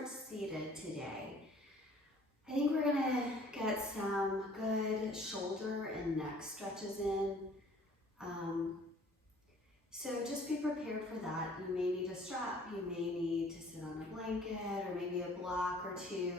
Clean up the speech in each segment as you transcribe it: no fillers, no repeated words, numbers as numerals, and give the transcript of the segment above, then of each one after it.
start seated today. I think we're gonna get some good shoulder and neck stretches in. So just be prepared for that. You may need a strap, you may need to sit on a blanket or maybe a block or two.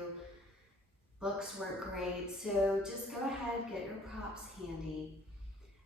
Books work great, so just go ahead, get your props handy.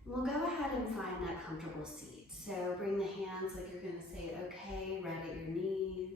We'll go ahead and find that comfortable seat. So bring the hands like you're gonna say okay, right at your knees.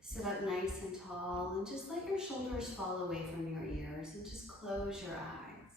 Sit up nice and tall and just let your shoulders fall away from your ears and just close your eyes.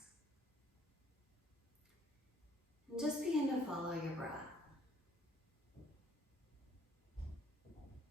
And just begin to follow your breath.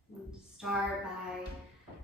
And start by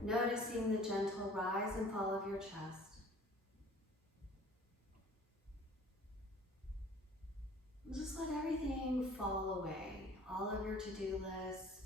noticing the gentle rise and fall of your chest. And just let everything fall away. All of your to-do lists,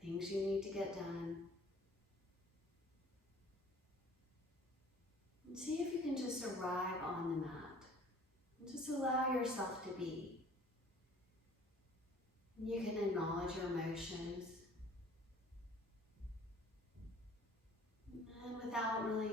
things you need to get done. And see if you can just arrive on the mat. And just allow yourself to be. You can acknowledge your emotions. And without really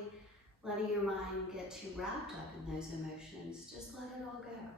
letting your mind get too wrapped up in those emotions, just let it all go.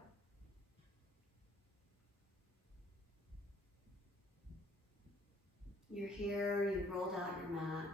You're here, you've rolled out your mat,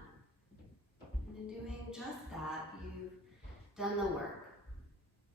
and in doing just that, you've done the work.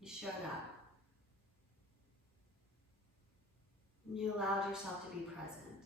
You showed up. And you allowed yourself to be present.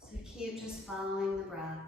So keep just following the breath.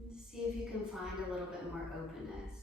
And see if you can find a little bit more openness.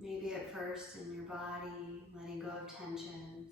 Maybe at first in your body, letting go of tensions.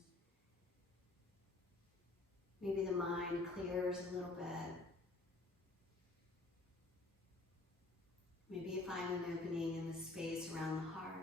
Maybe the mind clears a little bit. Maybe you find an opening in the space around the heart.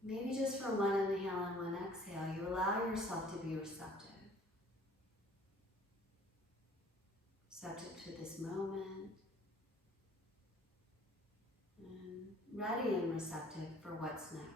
Maybe just for one inhale and one exhale, you allow yourself to be receptive. Receptive to this moment. And ready and receptive for what's next.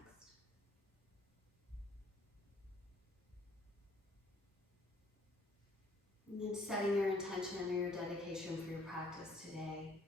And then setting your intention and your dedication for your practice today.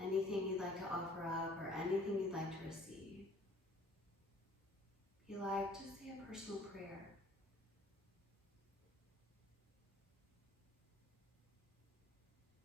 Anything you'd like to offer up or anything you'd like to receive. If you like, just say a personal prayer.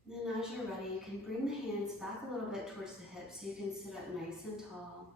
And then as you're ready, you can bring the hands back a little bit towards the hips so you can sit up nice and tall.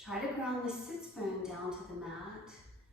Try to ground the sits bone down to the mat.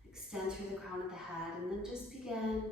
Extend through the crown of the head and then just begin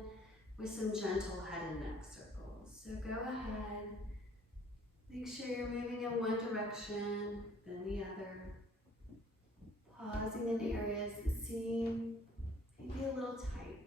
with some gentle head and neck circles. So go ahead, make sure you're moving in one direction, then the other. Pausing in areas that seem maybe a little tight.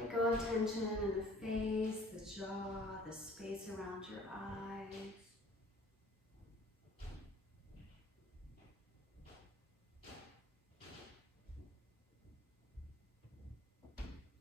Let go of tension in the face, the jaw, the space around your eyes.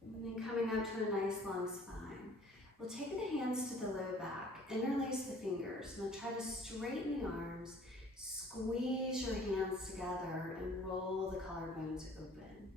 And then coming up to a nice long spine. We'll take the hands to the low back, interlace the fingers, and then try to straighten the arms, squeeze your hands together, and roll the collarbones open.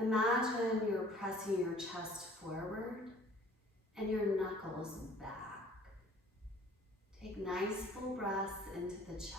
Imagine you're pressing your chest forward and your knuckles back. Take nice full breaths into the chest.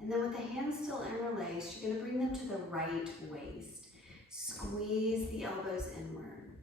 And then with the hands still interlaced, you're going to bring them to the right waist. Squeeze the elbows inward.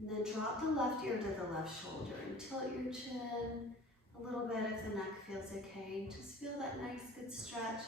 And then drop the left ear to the left shoulder and tilt your chin a little bit if the neck feels okay. Just feel that nice good stretch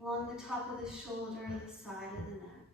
along the top of the shoulder, the side of the neck.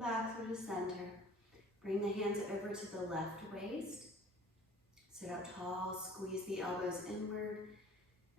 Back through the center. Bring the hands over to the left waist. Sit up tall, squeeze the elbows inward,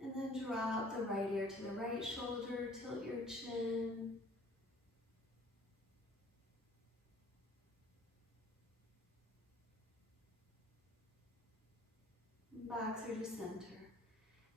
and then drop the right ear to the right shoulder, tilt your chin. back through to center.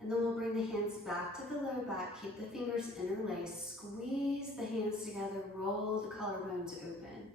And then we'll bring the hands back to the low back, keep the fingers interlaced, squeeze the hands together, roll the collarbones open.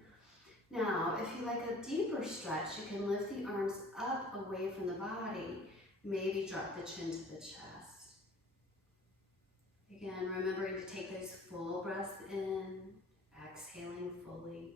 Now, if you like a deeper stretch, you can lift the arms up away from the body, maybe drop the chin to the chest. Again, remembering to take those full breaths in, exhaling fully.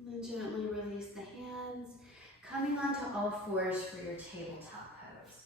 And then gently release the hands, coming onto all fours for your tabletop pose.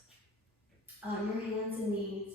On your hands and knees,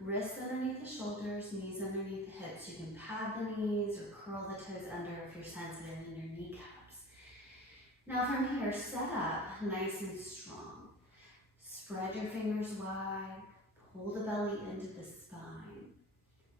wrists underneath the shoulders, knees underneath the hips. You can pad the knees or curl the toes under if you're sensitive in your kneecaps. Now from here, set up nice and strong. Spread your fingers wide, pull the belly into the spine.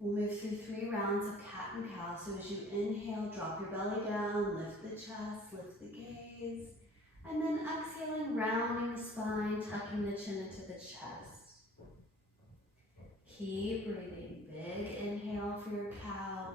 We'll move through 3 rounds of cat and cow. So as you inhale, drop your belly down, lift the chest, lift the gaze. And then exhaling, rounding the spine, tucking the chin into the chest. Keep breathing. Big inhale for your cow.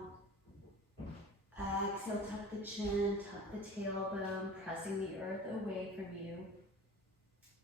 Exhale, tuck the chin, tuck the tailbone, pressing the earth away from you.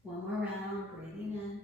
One more round, breathing in.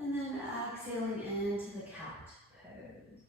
And then exhaling into the cat pose.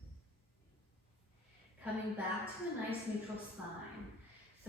Coming back to a nice neutral spine.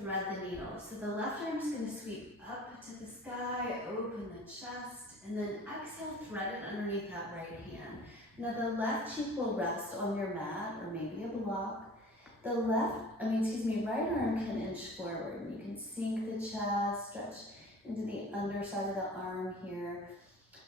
Thread the needle. So the left arm is going to sweep up to the sky, open the chest, and then exhale, thread it underneath that right hand. Now the left cheek will rest on your mat or maybe a block. The right arm can inch forward. You can sink the chest, stretch into the underside of the arm here.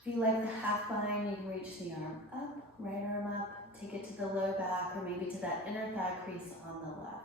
If you like the half bind, you can reach the arm up, right arm up, take it to the low back or maybe to that inner thigh crease on the left.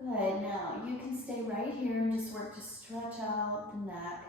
Good, now you can stay right here and just work to stretch out the neck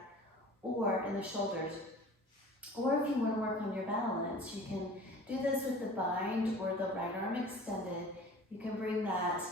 or in the shoulders. Or if you want to work on your balance, you can do this with the bind or the right arm extended. You can bring that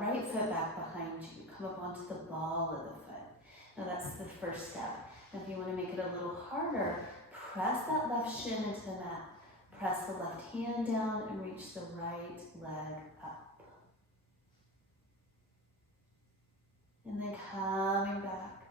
right foot back behind you, come up onto the ball of the foot. Now that's the first step. Now if you want to make it a little harder, press that left shin into the mat. Press the left hand down and reach the right leg up. And then coming back.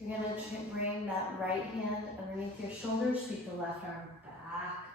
You're going to bring that right hand underneath your shoulders, sweep the left arm back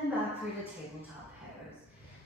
and back through to tabletop pose.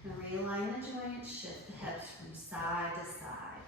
Now realign the joints, shift the hips from side to side.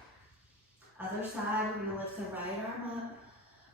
Other side, we're going to lift the right arm up,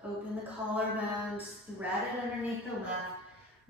open the collarbones, thread it underneath the left,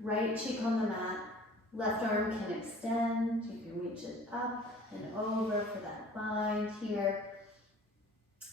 right cheek on the mat. Left arm can extend, you can reach it up and over for that bind here.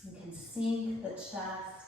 You can sink the chest,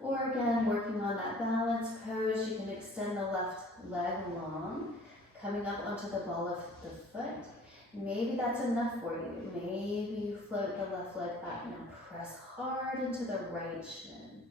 or again, working on that balance pose, you can extend the left leg long, coming up onto the ball of the foot. Maybe that's enough for you. Maybe you float the left leg back. Now press hard into the right shin.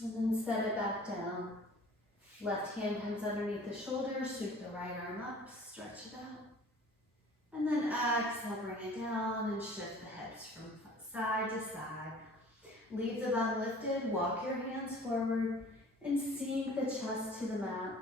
And then set it back down. Left hand comes underneath the shoulders, sweep the right arm up, stretch it out. And then exhale, bring it down and shift the hips from side to side. Leave the bum lifted, walk your hands forward and sink the chest to the mat.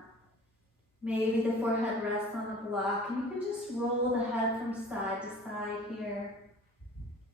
Maybe the forehead rests on the block and you can just roll the head from side to side here.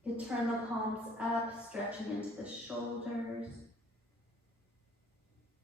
You can turn the palms up, stretching into the shoulders.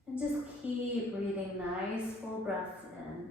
And just keep breathing nice full breaths in.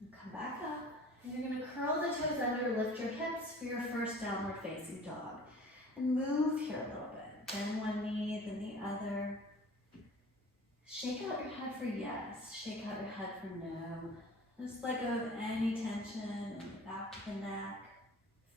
And come back up. And you're going to curl the toes under, lift your hips for your first downward facing dog. And move here a little bit. Bend one knee, then the other. Shake out your head for yes. Shake out your head for no. Just let go of any tension in the back of the neck,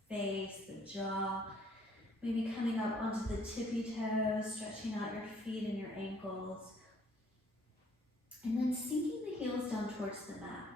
face, the jaw. Maybe coming up onto the tippy toes, stretching out your feet and your ankles. And then sinking the heels down towards the mat,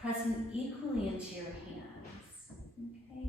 pressing equally into your hands. Okay.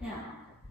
Now,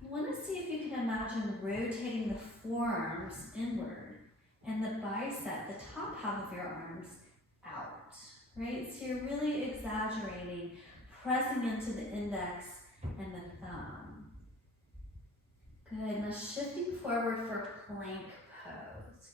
you want to see if you can imagine rotating the forearms inward and the bicep, the top half of your arms, out. Right? So you're really exaggerating, pressing into the index and the thumb. Good, now shifting forward for plank pose.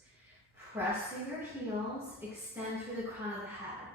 Press through your heels, extend through the crown of the head.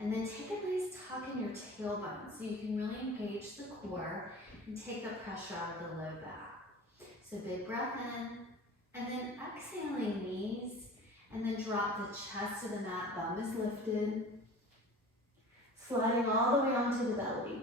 And then take a nice tuck in your tailbone so you can really engage the core and take the pressure out of the low back. So big breath in, and then exhaling knees, and then drop the chest to the mat, bum is lifted. Sliding all the way onto the belly.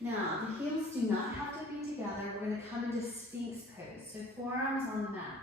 Now, the heels do not have to be together. We're going to come into Sphinx pose. So forearms on the mat.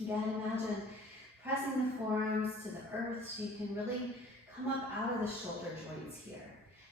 Again, imagine pressing the forearms to the earth so you can really come up out of the shoulder joints here.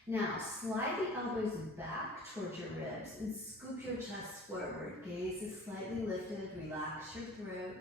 Now, slide the elbows back towards your ribs and scoop your chest forward. Gaze is slightly lifted. Relax your throat.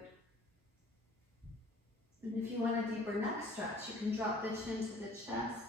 And if you want a deeper neck stretch, you can drop the chin to the chest.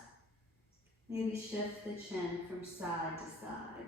Maybe shift the chin from side to side.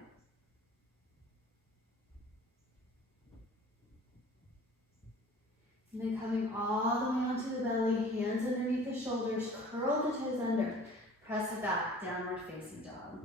And then coming all the way onto the belly, hands underneath the shoulders, curl the toes under, press it back, downward facing dog.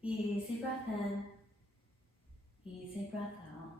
Easy breath in, easy breath out.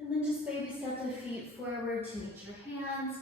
And then just baby step the feet forward to meet your hands.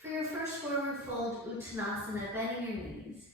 For your first forward fold, Uttanasana, bending your knees.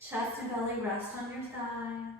Chest and belly rest on your thighs.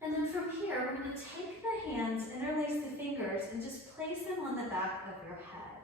And then from here, we're going to take the hands, interlace the fingers, and just place them on the back of your head.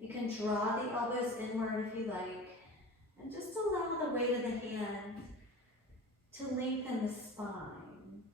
You can draw the elbows inward if you like, and just allow the weight of the hand to lengthen the spine.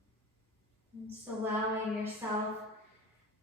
And just allowing yourself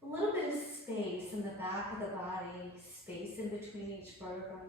a little bit of space in the back of the body, space in between each vertebra.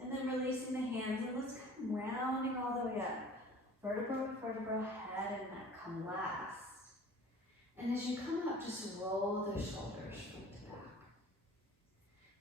And then releasing the hands, and let's come rounding all the way up. Vertebra, vertebra, head and neck come last. And as you come up, just roll those shoulders front to back.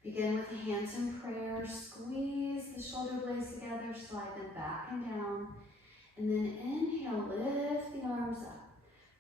Begin with the hands in prayer. Squeeze the shoulder blades together, slide them back and down. And then inhale, lift the arms up.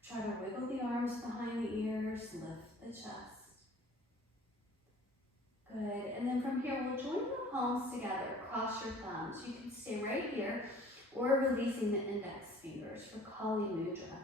Try to wiggle the arms behind the ears, lift the chest. Good, and then from here, we'll join the palms together, cross your thumbs. You can stay right here, or releasing the index fingers for Kali Mudra.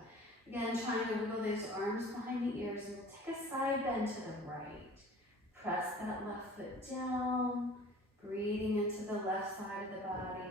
Again, trying to wiggle those arms behind the ears, and we'll take a side bend to the right. Press that left foot down, breathing into the left side of the body.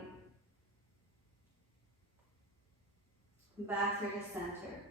Back through to center,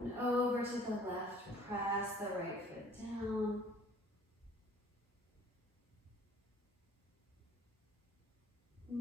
and over to the left, press the right foot down.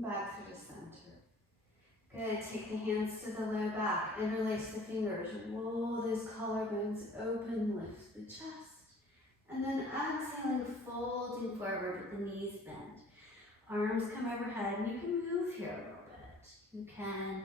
Back through to center. Good, take the hands to the low back, interlace the fingers, roll those collarbones open, lift the chest. And then exhaling, folding forward with the knees bent. Arms come overhead, and you can move here a little bit. You can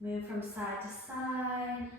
move from side to side.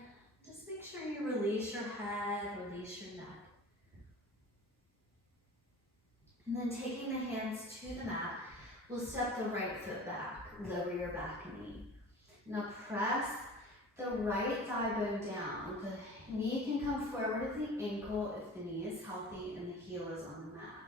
Just make sure you release your head, release your neck. And then taking the hands to the mat, we'll step the right foot back, lower your back knee. Now press the right thigh bone down. The knee can come forward at the ankle if the knee is healthy and the heel is on the mat.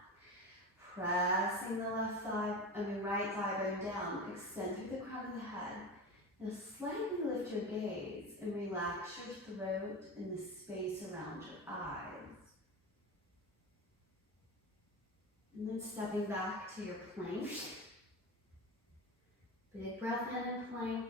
Pressing the right thigh bone down, extend through the crown of the head. Now slightly lift your gaze and relax your throat and the space around your eyes. And then stepping back to your plank. Big breath in and plank.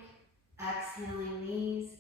Exhaling knees,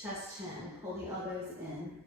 chest, chin. Pull the elbows in.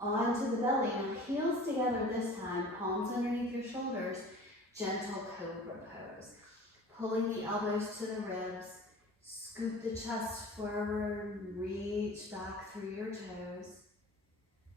Onto the belly. Now heels together this time. Palms underneath your shoulders. Gentle cobra pose. Pulling the elbows to the ribs. Scoop the chest forward. Reach back through your toes.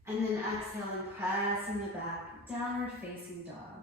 And then exhaling, pressing the back. Downward facing dog.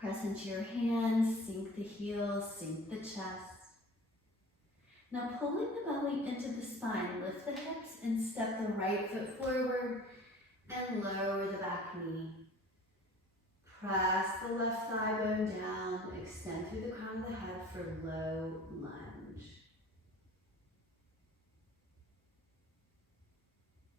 Press into your hands, sink the heels, sink the chest. Now pulling the belly into the spine, lift the hips and step the right foot forward and lower the back knee. Press the left thigh bone down, extend through the crown of the head for low lunge.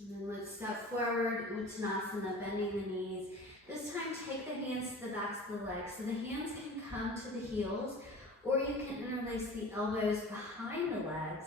And then let's step forward, Uttanasana, bending the knees. This time, take the hands to the backs of the legs. So the hands can come to the heels, or you can interlace the elbows behind the legs,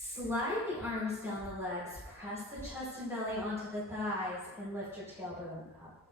Slide the arms down the legs, press the chest and belly onto the thighs, and lift your tailbone up.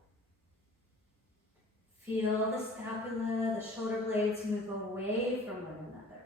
Feel the scapula, the shoulder blades move away from one another.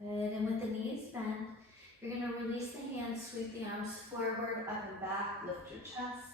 Good, and with the knees bent, you're going to release the hands, sweep the arms forward, up and back, lift your chest.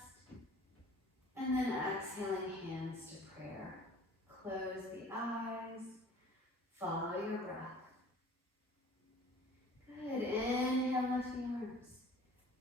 And then exhaling, hands to prayer. Close the eyes, follow your breath. Good, inhale, lift the arms.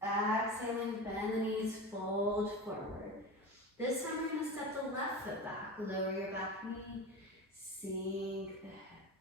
Exhaling, bend the knees, fold forward. This time we're going to step the left foot back, lower your back knee, sink the hips.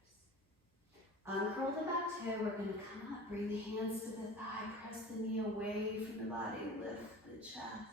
Uncurl the back toe, we're going to come up, bring the hands to the thigh, press the knee away from the body, lift the chest.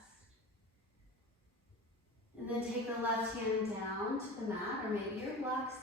And then take the left hand down to the mat, or maybe your blocks,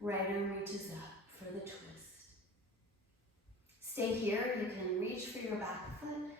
right arm reaches up for the twist. Stay here, you can reach for your back foot,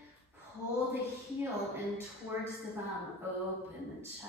pull the heel in towards the bum, open the chest.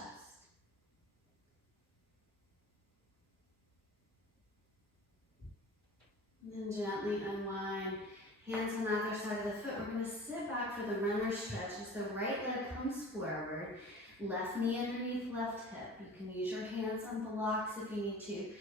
And then gently unwind, hands on either side of the foot. We're going to sit back for the runner stretch as the right leg comes forward, left knee underneath left hip. You can use your hands on blocks if you need to.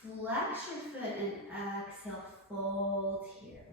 Flex your foot and exhale, fold here.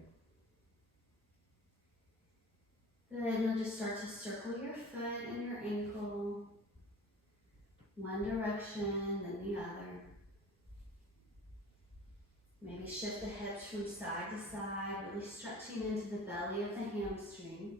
Good, now just start to circle your foot and your ankle, one direction, then the other. Maybe shift the hips from side to side, really stretching into the belly of the hamstring.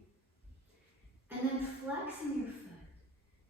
And then flexing your foot.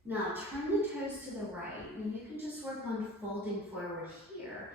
Now turn the toes to the right, and you can just work on folding forward here.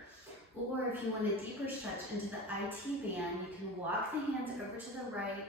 Or if you want a deeper stretch into the IT band, you can walk the hands over to the right.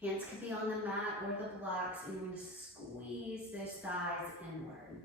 Hands could be on the mat or the blocks, and you're going to squeeze those thighs inward.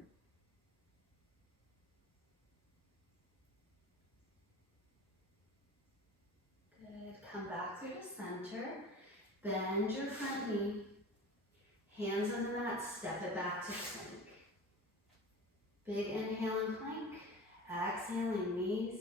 Good. Come back through the center. Bend your front knee. Hands on the mat, step it back to plank. Big inhale and plank. Exhaling, knees,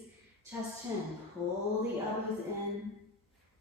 chest, chin. Pull the elbows in.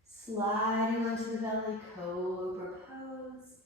Sliding onto the belly, cobra pose.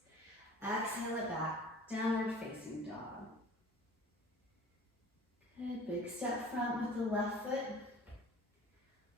Exhale it back, downward facing dog. Good, big step front with the left foot.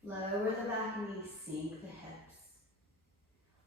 Lower the back knee, sink the hips.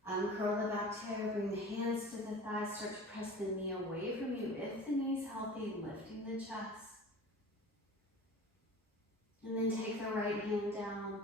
Uncurl the back toe, bring the hands to the thighs, start to press the knee away from you. If the knee's healthy, lifting the chest. And then take the right hand down,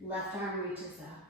left arm reaches up.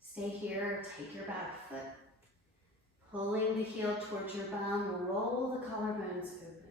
Stay here, take your back foot, pulling the heel towards your bum, roll the collarbones open.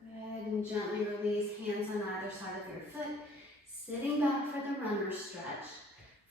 Good, and gently release, hands on either side of your foot, sitting back for the runner stretch.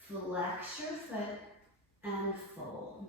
Flex your foot and fold.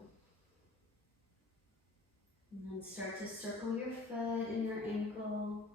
And then start to circle your foot and your ankle.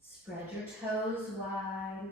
Spread your toes wide.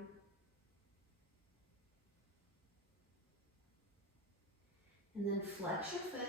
And then flex your foot,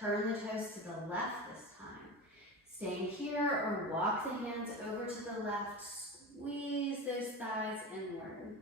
turn the toes to the left this time. Staying here or walk the hands over to the left, squeeze those thighs inward.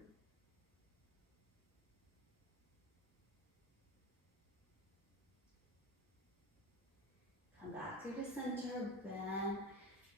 Come back through the center, bend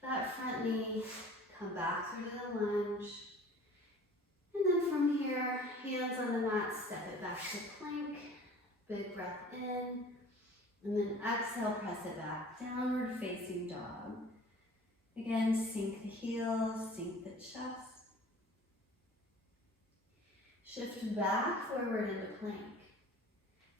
that front knee, come back through to the lunge. And then from here, hands on the mat, step it back to plank. Big breath in, and then exhale, press it back, downward facing dog. Again, sink the heels, sink the chest. Shift back forward into plank.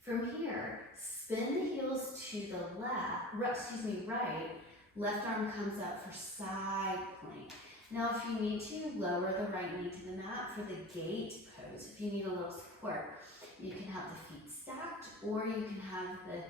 From here, spin the heels to the right, left arm comes up for side plank. Now if you need to, lower the right knee to the mat for the gate pose. If you need a little support, you can have the feet stacked, or you can have the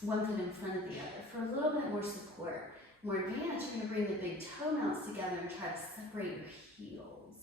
one foot in front of the other for a little bit more support. More advanced, you're going to bring the big toenails together and try to separate your heels.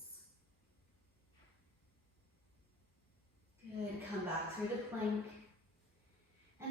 Good, come back through to plank.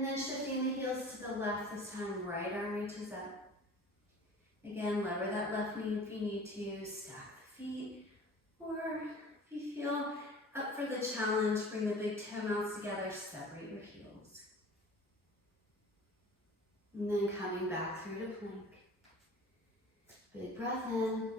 And then shifting the heels to the left, this time right arm reaches up. Again, lower that left knee if you need to, stack the feet, or if you feel up for the challenge, bring the big toe mounts together, separate your heels. And then coming back through to plank. Big breath in.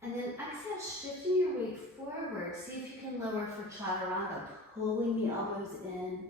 And then exhale, shifting your weight forward. See if you can lower for chaturanga, pulling the elbows in.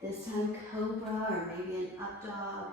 This time cobra or maybe an up dog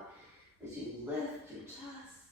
as you lift your chest.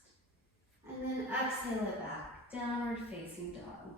And then exhale it back, downward facing dog.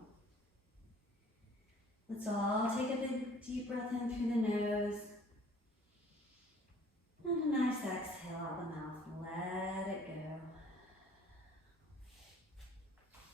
Let's all take a big deep breath in through the nose. And a nice exhale out the mouth. Let it go.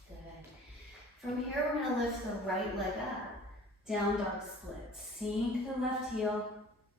Good. From here, we're going to lift the right leg up. Down dog split. Sink the left heel,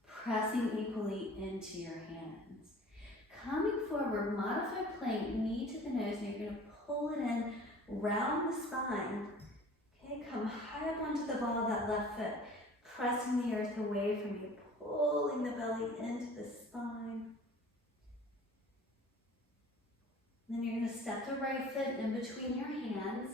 pressing equally into your hands. Coming forward, modified plank, knee to the nose, and you're going to pull it in, round the spine. Okay, come high up onto the ball of that left foot, pressing the earth away from you, pulling the belly into the spine. Then you're going to step the right foot in between your hands,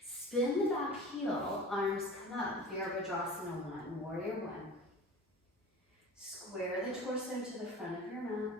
spin the back heel, arms come up, Virabhadrasana 1, Warrior 1. Square the torso to the front of your mat,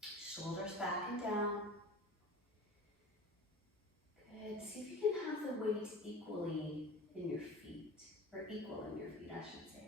shoulders back and down. Good. See if you can have the weight equally in your feet, or equal in your feet, I should say.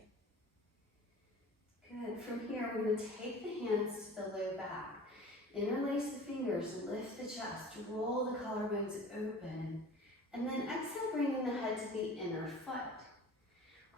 Good. From here, we're going to take the hands to the low back. Interlace the fingers, lift the chest, roll the collarbones open, and then exhale, bringing the head to the inner foot.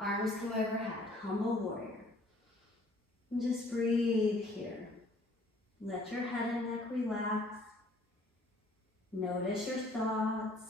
Arms come overhead, humble warrior. And just breathe here. Let your head and neck relax. Notice your thoughts.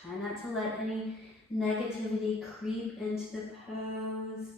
Try not to let any negativity creep into the pose.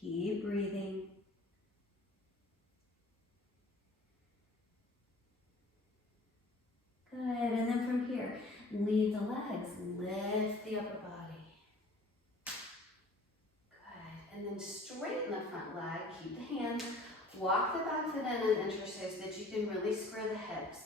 Keep breathing. Good, and then from here, lead the legs, lift the upper body. Good, and then straighten the front leg, keep the hands, walk the back foot in and interso so that you can really square the hips.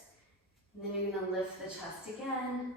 And then you're gonna lift the chest again.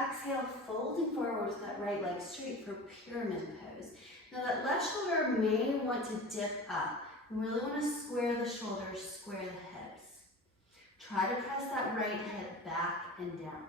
Exhale, folding forward with that right leg straight for pyramid pose. Now that left shoulder may want to dip up. You really wanna square the shoulders, square the hips. Try to press that right hip back and down.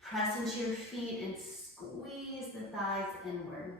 Press into your feet and squeeze the thighs inward.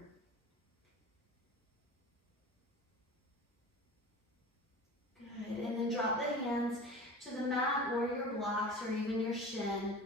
Good, and then drop the hands to the mat or your blocks or even your shin.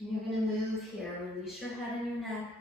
And you're gonna move here, release your head and your neck,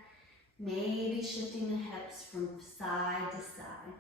maybe shifting the hips from side to side.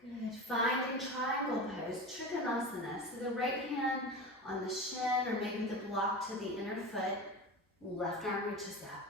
Good, finding triangle pose, Trikonasana. So the right hand on the shin or maybe the block to the inner foot, left arm reaches up.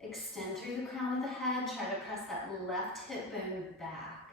Extend through the crown of the head, try to press that left hip bone back.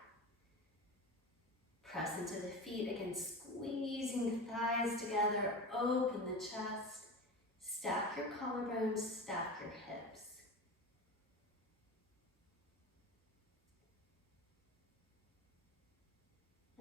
Press into the feet, again squeezing the thighs together, open the chest, stack your collarbones, stack your hips.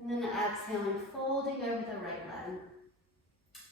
And then exhaling, folding over the right leg.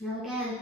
Now again,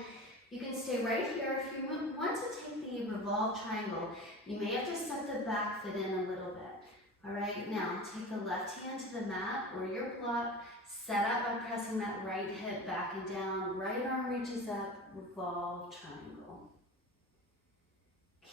you can stay right here. If you want to take the revolved triangle, you may have to step the back foot in a little bit. All right, now take the left hand to the mat or your block, set up by pressing that right hip back and down, right arm reaches up, revolve triangle.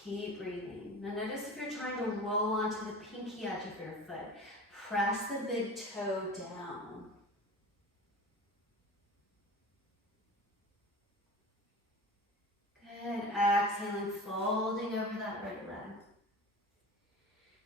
Keep breathing. Now notice if you're trying to roll onto the pinky edge of your foot, press the big toe down. Good, exhaling, folding over that right leg.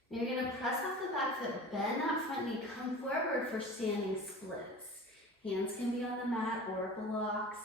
You're going to press off the back foot, bend that front knee, come forward for standing splits. Hands can be on the mat or blocks.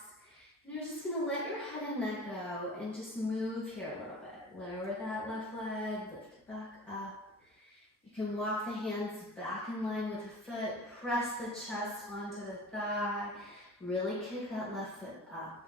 And you're just going to let your head and neck go and just move here a little bit. Lower that left leg, lift it back up. You can walk the hands back in line with the foot, press the chest onto the thigh, really kick that left foot up.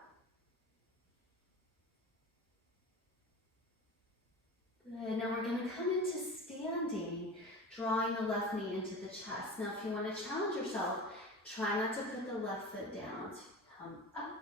Good. Now we're going to come into standing, drawing the left knee into the chest. Now if you want to challenge yourself, try not to put the left foot down. So come up.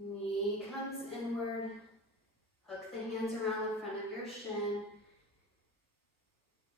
Knee comes inward. Hook the hands around the front of your shin.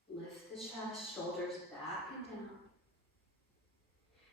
Lift the chest, shoulders back and down.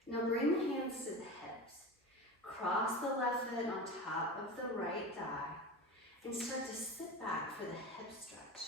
Now bring the hands to the hips. Cross the left foot on top of the right thigh and start to sit back for the hip stretch.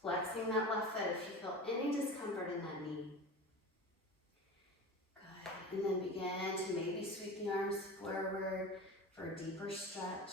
Flexing that left foot if you feel any discomfort in that knee. Good. And then begin to maybe sweep the arms forward for a deeper stretch.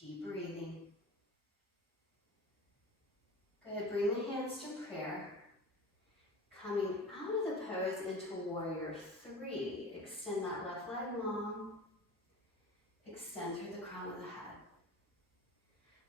Keep breathing. Good. Bring the hands to prayer. Coming out of the pose into warrior 3. Extend that left leg long. Extend through the crown of the head.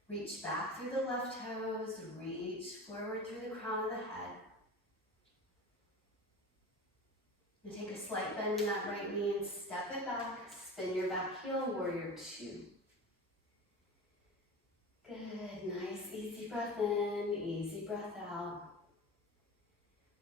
Reach back through the left toes. Reach forward through the crown of the head. And take a slight bend in that right knee and step it back. Spin your back heel, warrior 2. Good. Nice, easy breath in, easy breath out.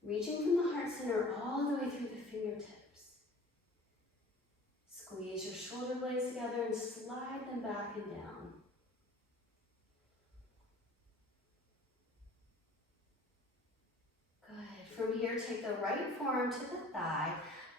Reaching from the heart center all the way through the fingertips. Squeeze your shoulder blades together and slide them back and down. Good. From here, take the right forearm to the thigh.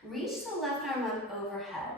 Reach the left arm up overhead.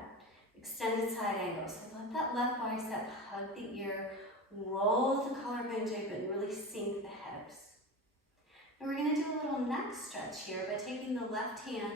Extended side angle. So let that left bicep hug the ear. Roll the collarbones open. Really sink the hips. And we're going to do a little neck stretch here by taking the left hand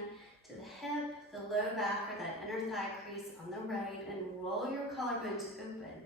to the hip, the low back, or that inner thigh crease on the right, and roll your collarbones open.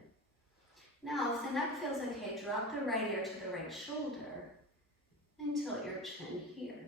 Now, if the neck feels okay, drop the right ear to the right shoulder and tilt your chin here.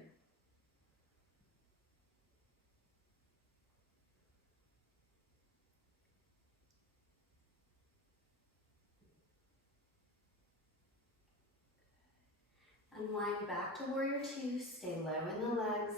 Unwind back to warrior 2, stay low in the legs.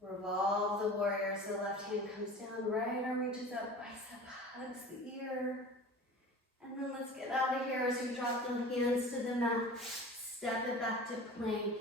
Revolve the warrior so the left hand comes down, right arm reaches up, bicep hugs the ear. And then let's get out of here as you drop the hands to the mat. Step it back to plank.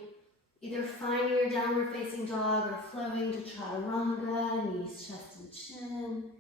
Either finding your downward facing dog or flowing to chaturanga, knees, chest, and chin.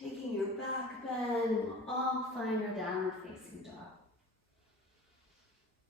Taking your back bend, we'll all find our downward facing dog.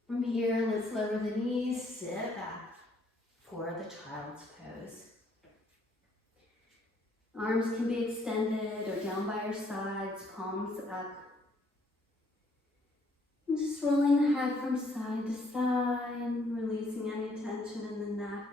From here, let's lower the knees, sit back for the child's pose. Arms can be extended or down by your sides, palms up. And just rolling the head from side to side, releasing any tension in the neck,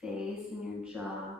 face, and your jaw.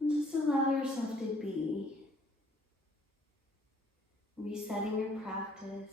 And just allow yourself to be. Resetting your practice,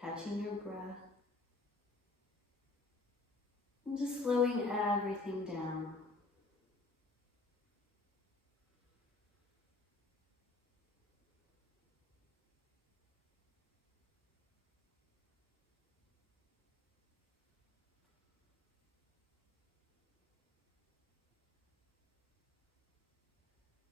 catching your breath, and just slowing everything down.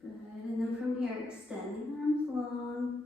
Good, and then from here, extending arms long.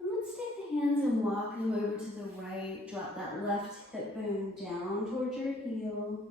And let's take the hands and walk them over to the right. Drop that left hip bone down towards your heel.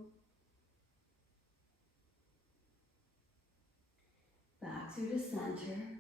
Back through to center.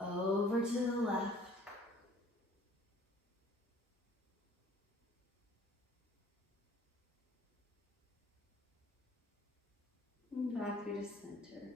Over to the left. And back through to center.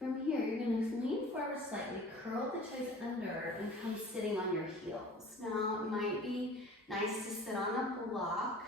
From here, you're going to lean forward slightly, curl the toes under, and come sitting on your heels. Now, it might be nice to sit on a block.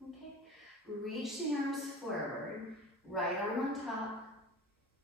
Okay, reach the arms forward, right arm on top,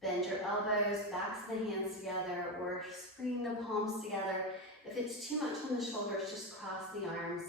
bend your elbows, backs of the hands together, or bring the palms together. If it's too much on the shoulders, just cross the arms.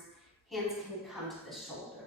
Hands can come to the shoulders.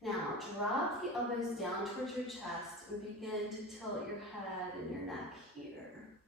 Now, drop the elbows down towards your chest and begin to tilt your head and your neck here.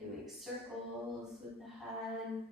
You can make circles with the head.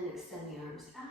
then extend the arms out.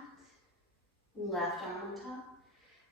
Left arm on top.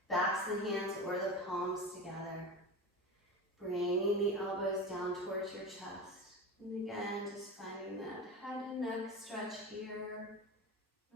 Backs of the hands or the palms together. Bringing the elbows down towards your chest. And again, just finding that head and neck stretch here.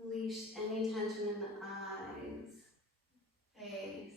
Release any tension in the eyes, face.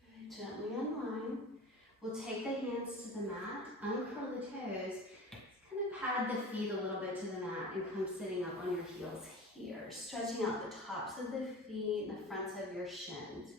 Good. Gently unwind. We'll take the hands to the mat, uncurl the toes, kind of pad the feet a little bit to the mat and come sitting up on your heels here, stretching out the tops of the feet and the fronts of your shins.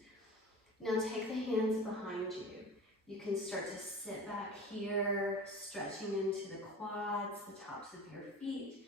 Now take the hands behind you. You can start to sit back here, stretching into the quads, the tops of your feet.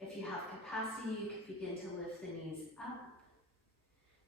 If you have capacity, you can begin to lift the knees up.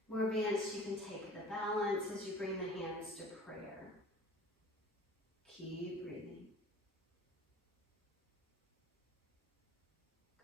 More advanced, you can take the balance as you bring the hands to prayer. Keep breathing.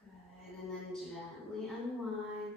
Good, and then gently unwind,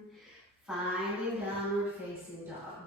finding downward facing dog.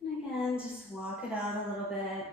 And again, just walk it out a little bit.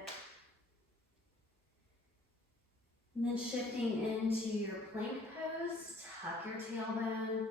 And then shifting into your plank pose, tuck your tailbone.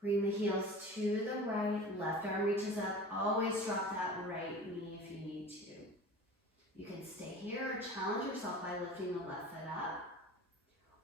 Bring the heels to the right, left arm reaches up. Always drop that right knee if you need to. You can stay here or challenge yourself by lifting the left foot up.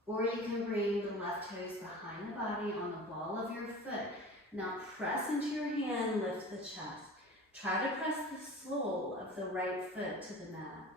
Or you can bring the left toes behind the body on the ball of your foot. Now press into your hand, lift the chest. Try to press the sole of the right foot to the mat.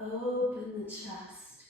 Open the chest.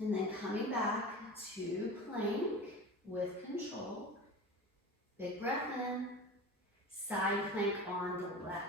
And then coming back to plank with control. Big breath in. Side plank on the left.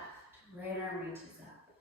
Right arm reaches up.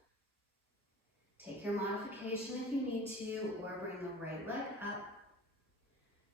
Take your modification if you need to, or bring the right leg up.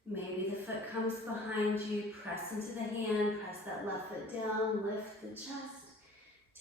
Maybe the foot comes behind you, press into the hand, press that left foot down, lift the chest,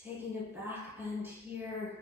taking a back bend here.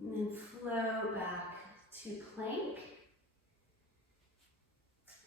And then flow back to plank.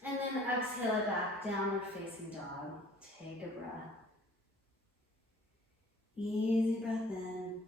And then exhale it back, downward facing dog. Take a breath. Easy breath in,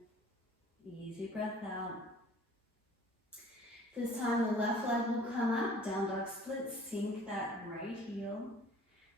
easy breath out. This time the left leg will come up, down dog split, sink that right heel.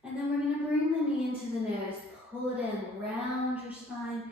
And then we're gonna bring the knee into the nose, pull it in, round your spine,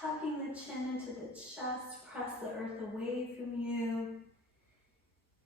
tucking the chin into the chest, press the earth away from you.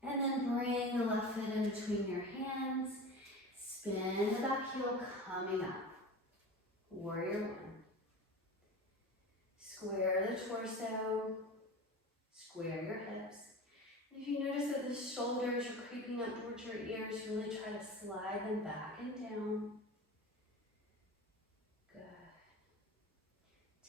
And then bring the left foot in between your hands, spin the back heel, coming up. Warrior one. Square the torso, square your hips. If you notice that the shoulders are creeping up towards your ears, really try to slide them back and down. Good.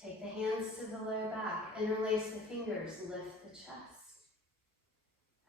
Take the hands to the low back, interlace the fingers, lift the chest.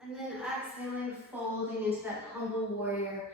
And then exhaling, folding into that humble warrior,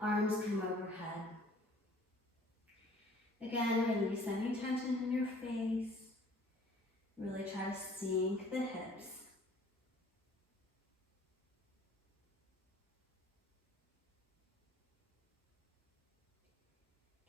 arms come overhead. Again, release any tension in your face. Really try to sink the hips.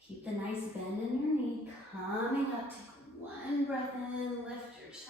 Keep the nice bend in your knee, coming up, take one breath in, lift your chest.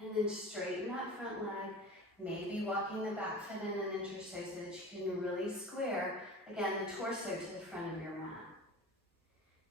And then straighten that front leg, maybe walking the back foot in an inch or so that you can really square, again, the torso to the front of your mat.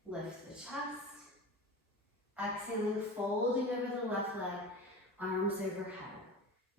Lift the chest. Exhaling, folding over the left leg, arms overhead.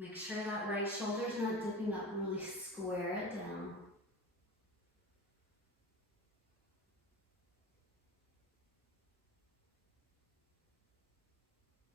Make sure that right shoulder's not dipping up, really square it down.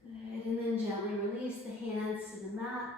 Good, and then gently release the hands to the mat,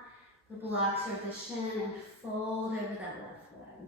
the blocks or the shin, and fold over that left leg.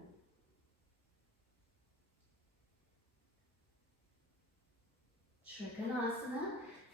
Trikonasana,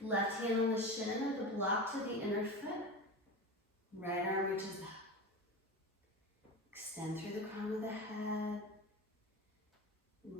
left hand on the shin or the block to the inner foot. Right arm reaches up. Extend through the crown of the head.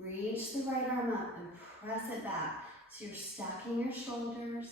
Reach the right arm up and press it back. So you're stacking your shoulders.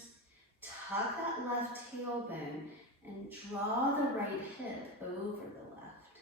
Tuck that left tailbone and draw the right hip over the left.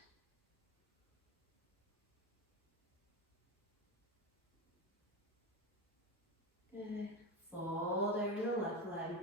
Good. Fold over the left leg.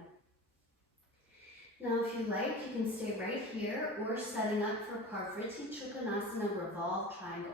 Now if you like, you can stay right here or setting up for Parvati Trikonasana revolve triangle.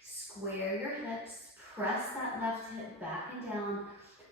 Square your hips, press that left hip back and down.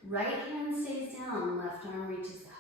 Right hand stays down, left arm reaches up.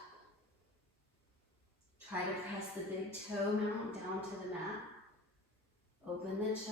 Try to press the big toe mount down to the mat. Open the chest.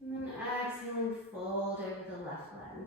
And then exhaling, fold over the left leg.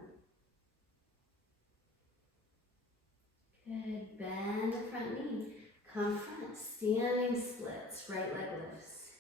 Good, bend the front knee. Come front, standing splits, right leg lifts.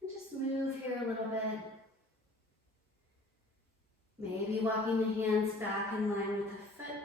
And just move here a little bit. Maybe walking the hands back in line with the foot.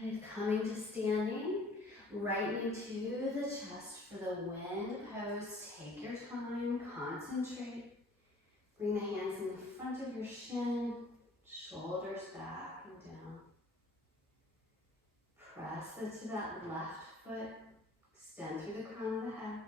Good, coming to standing. Right knee to the chest for the wind pose. Take your time, concentrate. Bring the hands in the front of your shin, shoulders back and down. Press into that left foot, extend through the crown of the head.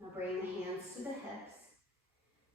Now bring the hands to the hips.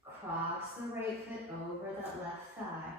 Cross the right foot over that left thigh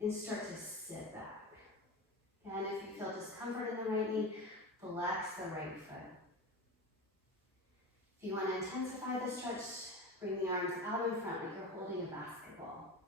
and start to sit back. And if you feel discomfort in the right knee, flex the right foot. If you want to intensify the stretch, bring the arms out in front like you're holding a basketball.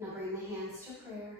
Now bring the hands to prayer.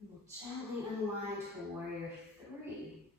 And we'll gently unwind to warrior three.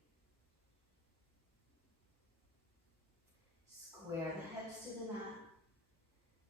Square the hips to the mat.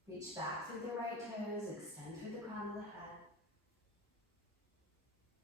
Reach back through the right toes, extend through the crown of the head.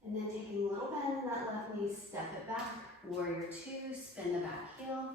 And then taking a little bend in that left knee, step it back. Warrior two, spin the back heel.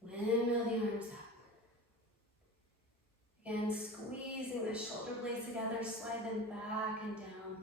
Windmill the arms up. Again, squeezing the shoulder blades together, slide them back and down.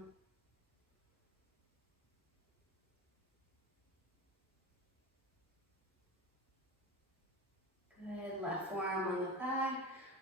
Good, left forearm on the thigh,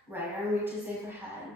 right arm reaches overhead.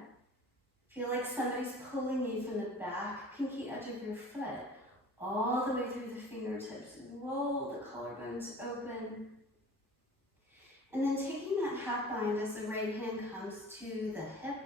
Feel like somebody's pulling you from the back, pinky edge of your foot, all the way through the fingertips. Roll the collarbones open. And then taking that half bind as the right hand comes to the hip,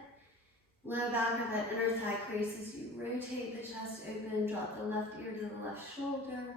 low back of that inner thigh crease as you rotate the chest open, drop the left ear to the left shoulder,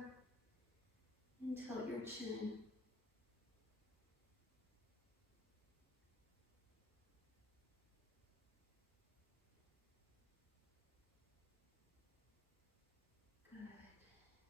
and tilt your chin.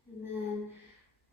And then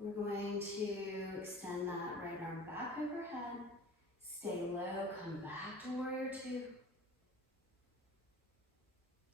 we're going to extend that right arm back overhead. Stay low, come back to warrior two.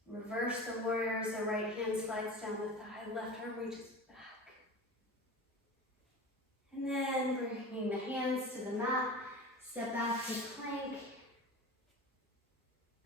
Reverse the warrior as the right hand slides down the thigh, left arm reaches back. And then bringing the hands to the mat, step back to plank.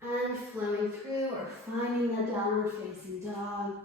And flowing through or finding that downward facing dog.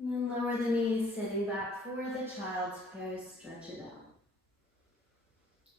And then lower the knees, sitting back for the child's pose, stretch it out.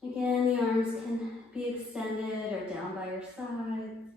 Again, the arms can be extended or down by your sides.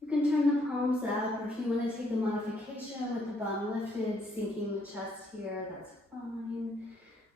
You can turn the palms up, or if you want to take the modification with the bum lifted, sinking the chest here, that's fine.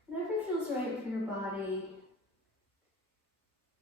Whatever feels right for your body,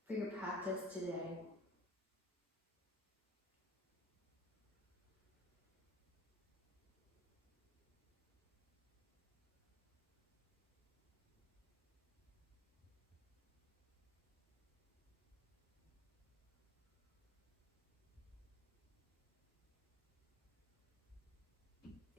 for your practice today.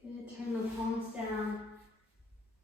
Good, turn the palms down.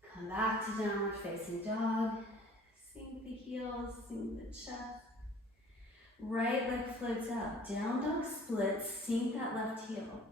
Come back to downward facing dog. Sink the heels, sink the chest. Right leg floats up. Down dog splits, sink that left heel.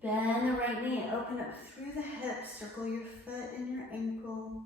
Bend the right knee, open up through the hips. Circle your foot and your ankle.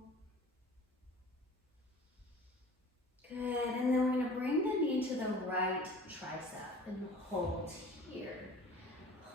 Good, and then we're going to bring the knee to the right tricep and hold here.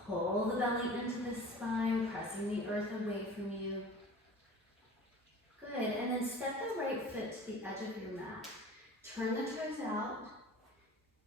Pull the belly into the spine, pressing the earth away from you. Good, and then step the right foot to the edge of your mat. Turn the toes out.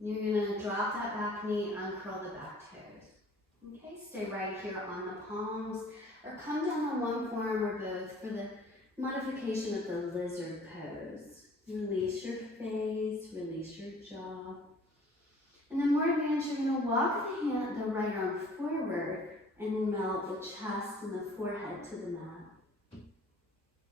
You're gonna drop that back knee, uncurl the back toes. Okay, stay right here on the palms, or come down on one forearm or both for the modification of the lizard pose. Release your face, release your jaw. And then more advanced, you're gonna walk the right arm forward and melt the chest and the forehead to the mat.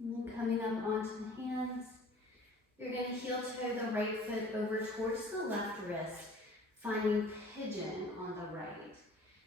And then coming up onto the hands, you're going to heel toe the right foot over towards the left wrist, finding pigeon on the right.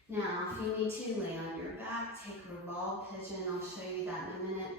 Now, if you need to lay on your back, take revolve pigeon. I'll show you that in a minute.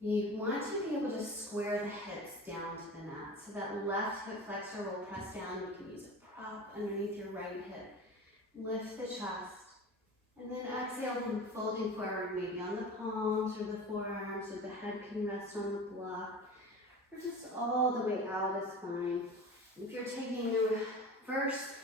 You want to be able to square the hips down to the mat. So that left hip flexor will press down. You can use a prop underneath your right hip. Lift the chest. And then exhale, folding forward, maybe on the palms or the forearms, or the head can rest on the block, or just all the way out is fine. If you're taking a reverse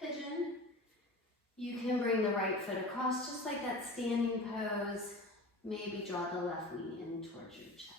pigeon, you can bring the right foot across, just like that standing pose. Maybe draw the left knee in towards your chest.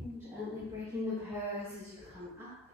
And gently breaking the pose as you come up.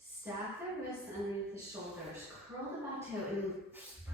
Stack the wrists underneath the shoulders. Curl the back toe and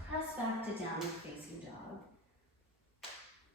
press back to downward facing dog.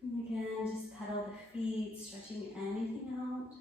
And again, just pedal the feet, stretching anything out.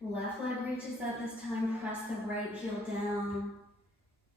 Left leg reaches up this time. Press the right heel down.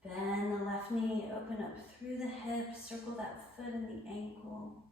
Bend the left knee, open up through the hip. Circle that foot and the ankle.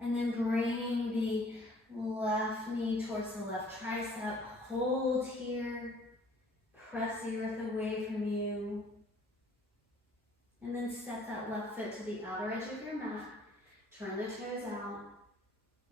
And then bring the left knee towards the left tricep. Hold here. Press the earth away from you. And then step that left foot to the outer edge of your mat. Turn the toes out.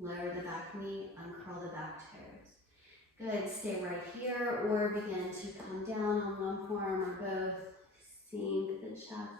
Lower the back knee. Uncurl the back toes. Good. Stay right here or begin to come down on one forearm or both. Sink the chest.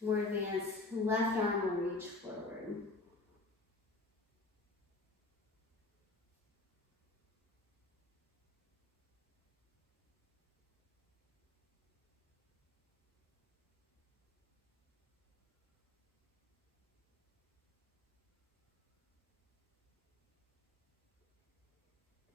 More advanced. Left arm will reach forward.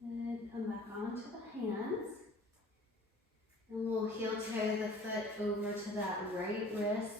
Good. Come back onto the hands. And we'll heel toe the foot over to that right wrist.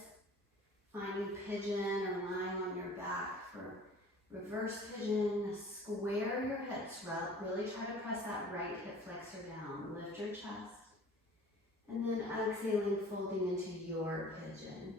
Finding pigeon or lying on your back for reverse pigeon. Square your hips. Really try to press that right hip flexor down. Lift your chest. And then exhaling, folding into your pigeon.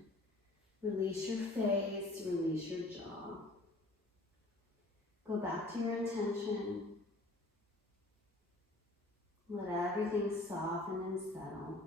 Release your face, release your jaw. Go back to your intention. Let everything soften and settle.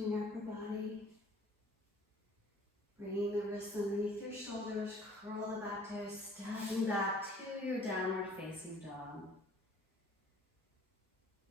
of your upper body. Bringing the wrists underneath your shoulders, curl the back toes, stepping back to your downward facing dog.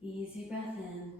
Easy breath in,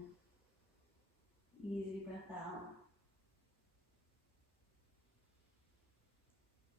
easy breath out.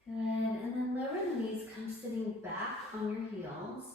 Good, and then lower the knees, come sitting back on your heels.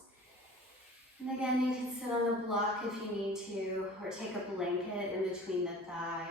And again, you can sit on a block if you need to, or take a blanket in between the thigh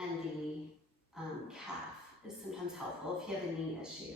and the calf is sometimes helpful if you have a knee issue.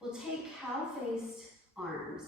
We'll take cow-faced arms.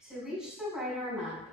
So reach the right arm up,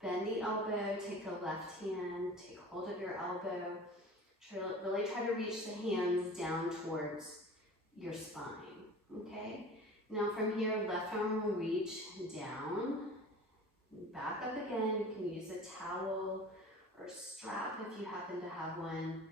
bend the elbow, take the left hand, take hold of your elbow. Really try to reach the hands down towards your spine, okay? Now from here, left arm will reach down, back up again. You can use a towel or strap if you happen to have one,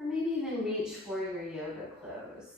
or maybe even reach for your yoga clothes.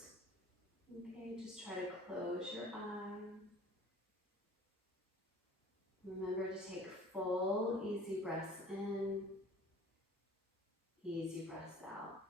Okay, just try to close your eyes. Remember to take full, easy breaths in, easy breaths out.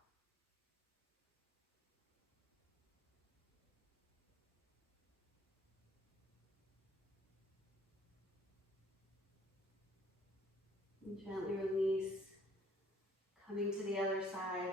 And gently release, coming to the other side.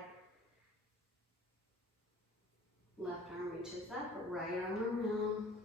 Left arm reaches up, right arm around.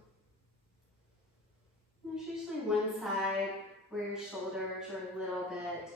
There's usually one side where your shoulders are a little bit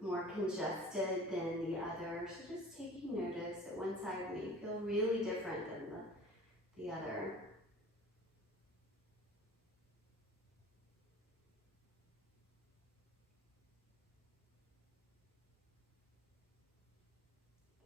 more congested than the other. So just taking notice that one side may feel really different than the other.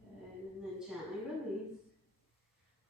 Good, and then gently release.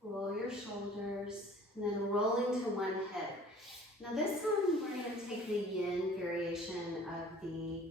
Roll your shoulders, and then rolling to one hip. Now this one, we're going to take the yin variation of the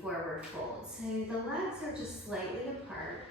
forward fold. So the legs are just slightly apart.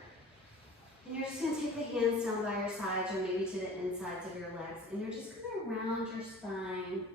And you're just going to take the hands down by your sides or maybe to the insides of your legs. And you're just going to round your spine,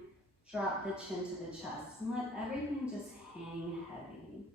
drop the chin to the chest, and let everything just hang heavy.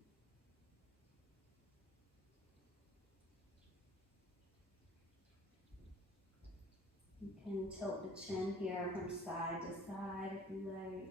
You can tilt the chin here from side to side if you like.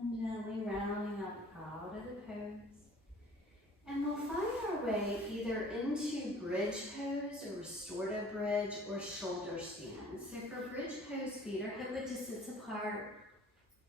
And gently rounding up out of the pose. And we'll find our way either into bridge pose or restorative bridge or shoulder stand. So for bridge pose, feet are hip width distance apart.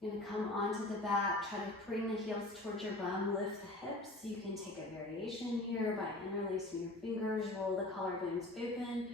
You're going to come onto the back, try to bring the heels towards your bum, lift the hips. You can take a variation here by interlacing your fingers, roll the collarbones open,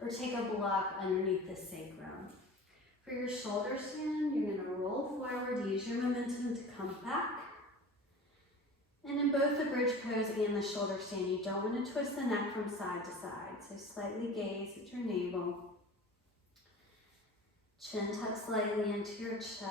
or take a block underneath the sacrum. For your shoulder stand, you're going to roll forward, use your momentum to come back. And in both the bridge pose and the shoulder stand, you don't want to twist the neck from side to side. So slightly gaze at your navel. Chin tucks slightly into your chest.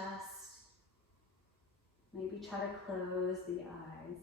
Maybe try to close the eyes.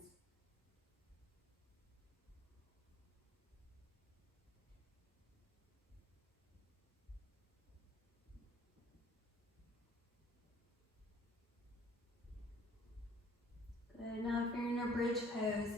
Good. Now if you're in a bridge pose,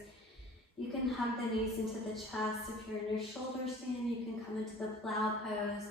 you can hug the knees into the chest. If you're in your shoulder stand, you can come into the plow pose,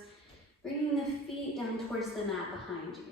bringing the feet down towards the mat behind you.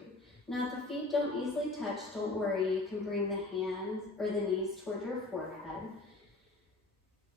Now if the feet don't easily touch, don't worry. You can bring the hands or the knees toward your forehead.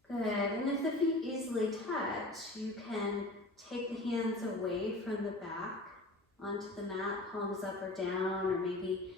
Good. And if the feet easily touch, you can take the hands away from the back onto the mat, palms up or down, or maybe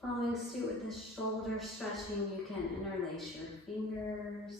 following suit with the shoulder stretching, you can interlace your fingers.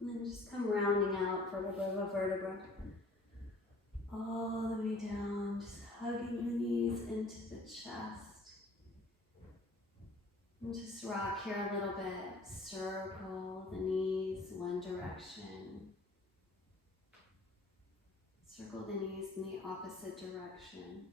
And then just come rounding out vertebra by vertebra. All the way down, just hugging the knees into the chest. And just rock here a little bit. Circle the knees one direction. Circle the knees in the opposite direction.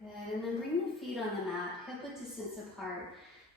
Good, and then bring the feet on the mat, hip-width distance apart.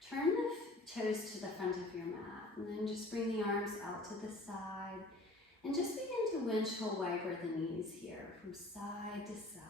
Turn the toes to the front of your mat, and then just bring the arms out to the side. And just begin to windshield wiper the knees here from side to side.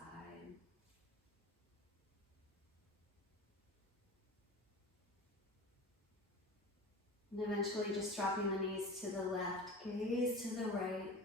And eventually just dropping the knees to the left, gaze to the right.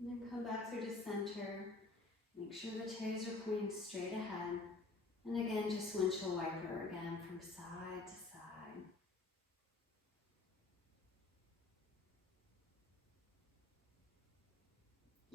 And then come back through to center. Make sure the toes are pointing straight ahead. And again, just windshield wiper again from side to side.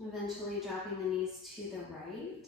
Eventually dropping the knees to the right.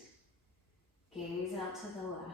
Gaze out to the left.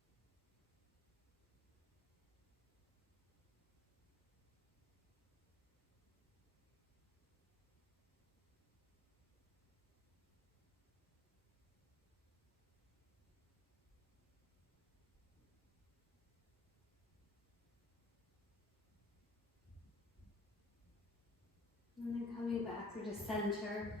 And then coming back through to center.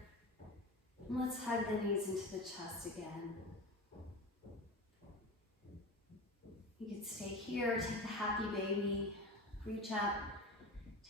And let's hug the knees into the chest again. You can stay here, take the happy baby, reach up,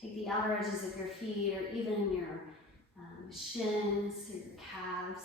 take the outer edges of your feet or even your shins or your calves.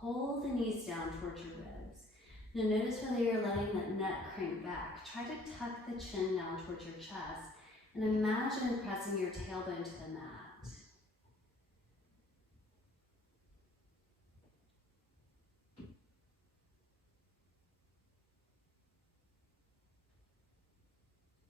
Pull the knees down towards your ribs. Now notice whether you're letting that neck crank back. Try to tuck the chin down towards your chest and imagine pressing your tailbone to the mat.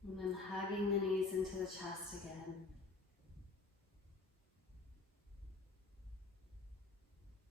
And then hugging the knees into the chest again.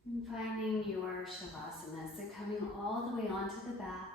And finding your Shavasana. So coming all the way onto the back.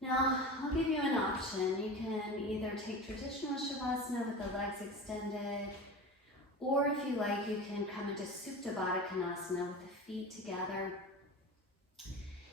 Now, I'll give you an option. You can either take traditional Shavasana with the legs extended, or if you like, you can come into Supta Baddha Konasana with the feet together.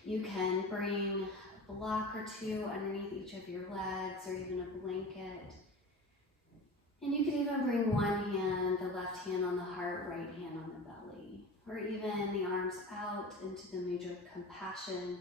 You can bring a block or two underneath each of your legs, or even a blanket. And you could even bring one hand, the left hand on the heart, right hand on the belly, or even the arms out into the mudra of compassion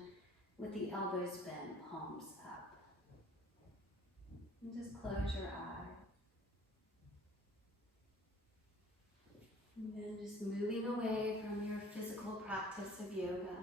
with the elbows bent, palms up. And just close your eyes. And then just moving away from your physical practice of yoga,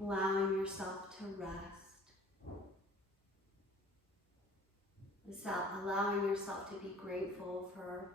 allowing yourself to rest. Allowing yourself to be grateful for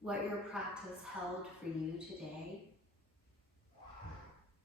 what your practice held for you today,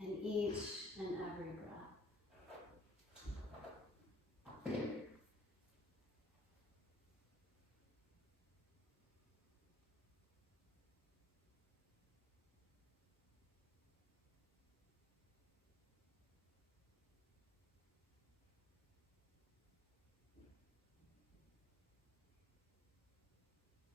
and each and every breath.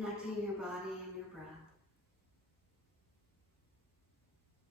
connecting your body and your breath.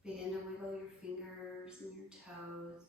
Begin to wiggle your fingers and your toes.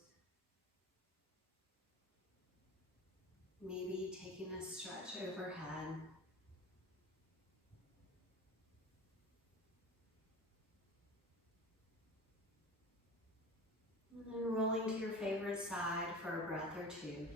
Maybe taking a stretch overhead. And then rolling to your favorite side for a breath or two.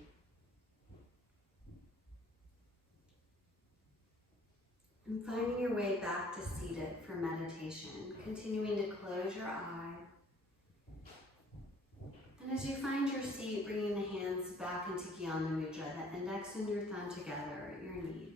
And finding your way back to seated for meditation, continuing to close your eye. And as you find your seat, bringing the hands back into Gyana Mudra, the index and your thumb together at your knee.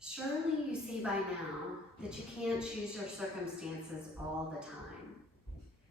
Surely you see by now that you can't choose your circumstances all the time.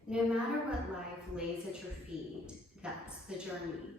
No matter what life lays at your feet, that's the journey.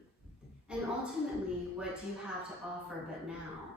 And ultimately, what do you have to offer but now?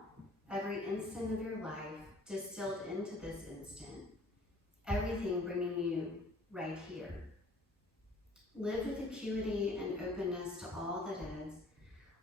Every instant of your life distilled into this instant. Everything bringing you right here. Live with acuity and openness to all that is.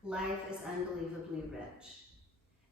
Life is unbelievably rich.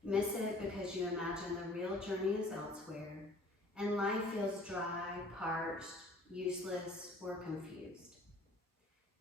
Miss it because you imagine the real journey is elsewhere, and life feels dry, parched, useless, or confused.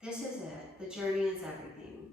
This is it. The journey is everything,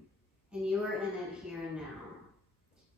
and you are in it here and now.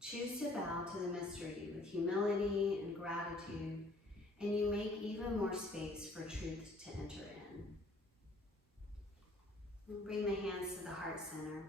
Choose to bow to the mystery with humility and gratitude, and you make even more space for truth to enter in. And bring the hands to the heart center.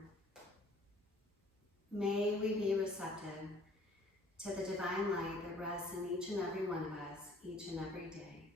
May we be receptive to the divine light that rests in each and every one of us, each and every day.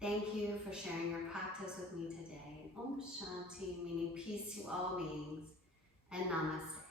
Thank you for sharing your practice with me today. Om Shanti, meaning peace to all beings, and Namaste.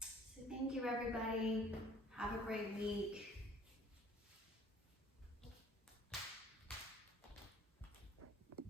So thank you, everybody. Have a great week.